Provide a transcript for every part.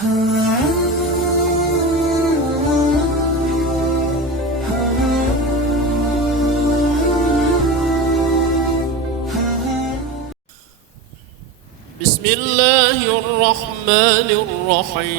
بسم الله الرحمن الرحيم.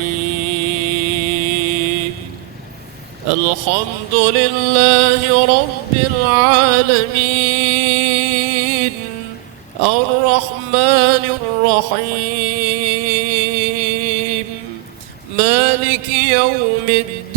الحمد لله رب العالمين، الرحمن الرحيم، مالك يوم الدين.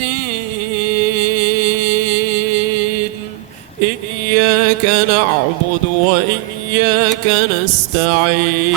إياك نعبد وإياك نستعين.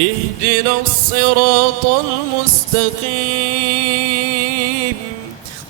اهدنا الصراط المستقيم،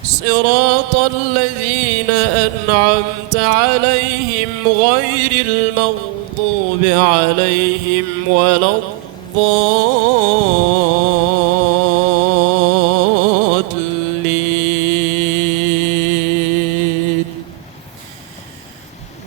صراط الذين أنعمت عليهم غير المغضوب عليهم ولا الضالين.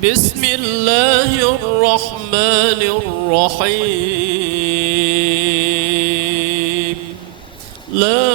بسم الله الرحمن الرحيم. لا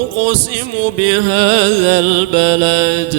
أقسم بهذا البلد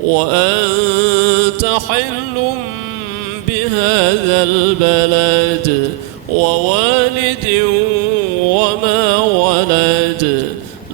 وأنت حل بهذا البلد ووالد وما ولد.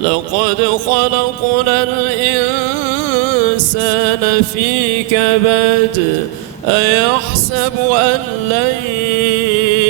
لقد خلقنا الإنسان في كبد. أيحسب أن لن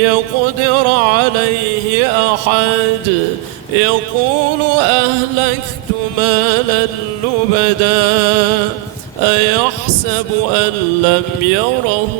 يقدر عليه أحد. يقول أهلكت مالا لبدا. أيحسب أن لم يره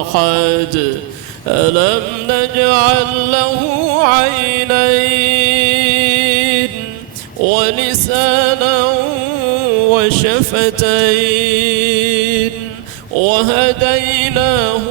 أحد. ألم نجعل له عينين ولسانا وشفتين وهديناه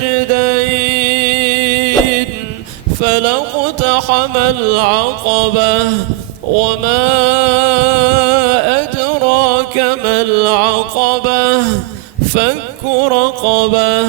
النجدين. فلاقتحم العقبة وما أدراك ما العقبة. فك رقبة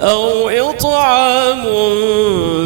أو إطعام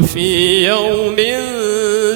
في يوم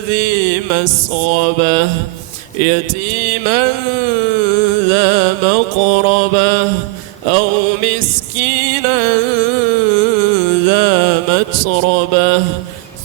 ذي مسغبة يتيما ذا مقربة أو مسكينا ذا متربة.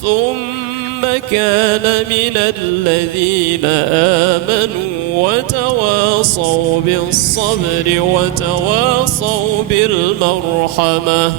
ثم كان من الذين آمنوا وتواصوا بالصبر وتواصوا بالمرحمة.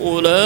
أولئك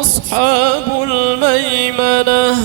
أصحاب الميمنة.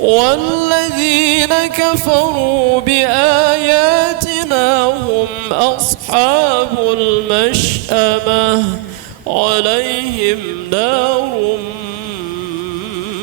والذين كفروا بآياتنا هم أصحاب المشأمة. عليهم نار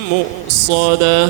مؤصدة.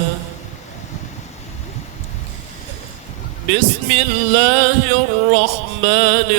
بسم الله الرحمن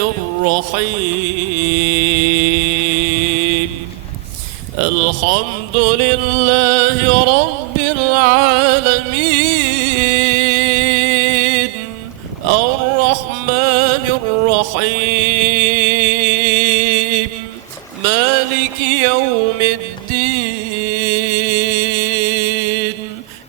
الرحيم. الحمد لله رب العالمين، الرحمن الرحيم، مالك يوم الدين.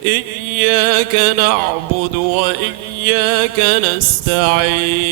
إياك نعبد وإياك نستعين.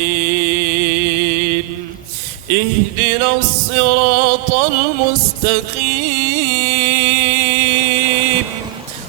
اهدنا الصراط المستقيم،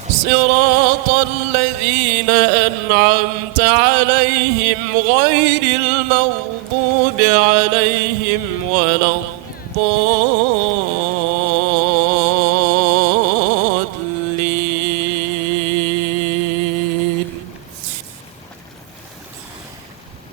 صراط الذين أنعمت عليهم غير المغضوب عليهم ولا الضالين.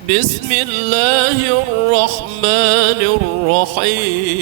بسم الله الرحمن الرحيم.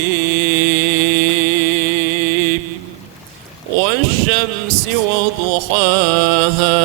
والشمس وضحاها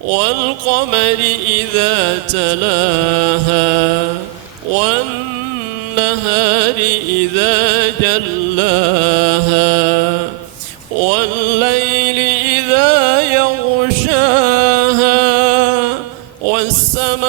والقمر إذا تلاها والنهار إذا جلاها والليل إذا يغشاها والسماء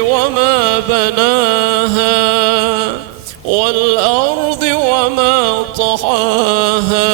وما بناها والأرض وما طحاها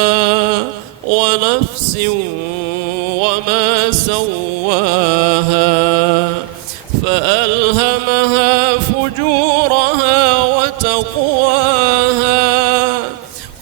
ونفس وما سواها فألهمها فجورها وتقواها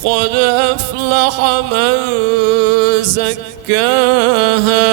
قد أفلح من زكاها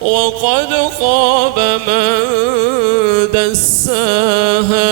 وقد خاب من دساها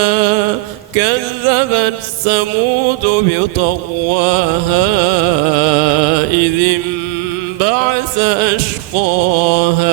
كذبت ثمود بطغواها إذ انبعث أشقاها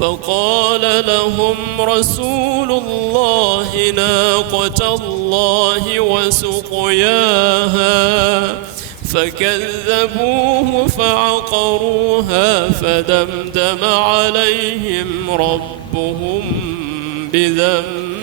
فقال لهم رسول الله ناقة الله وسقياها فكذبوه فعقروها فدمدم عليهم ربهم بذنبهم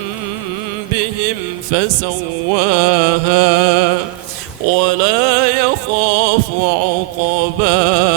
فسواها ولا يخاف عقباها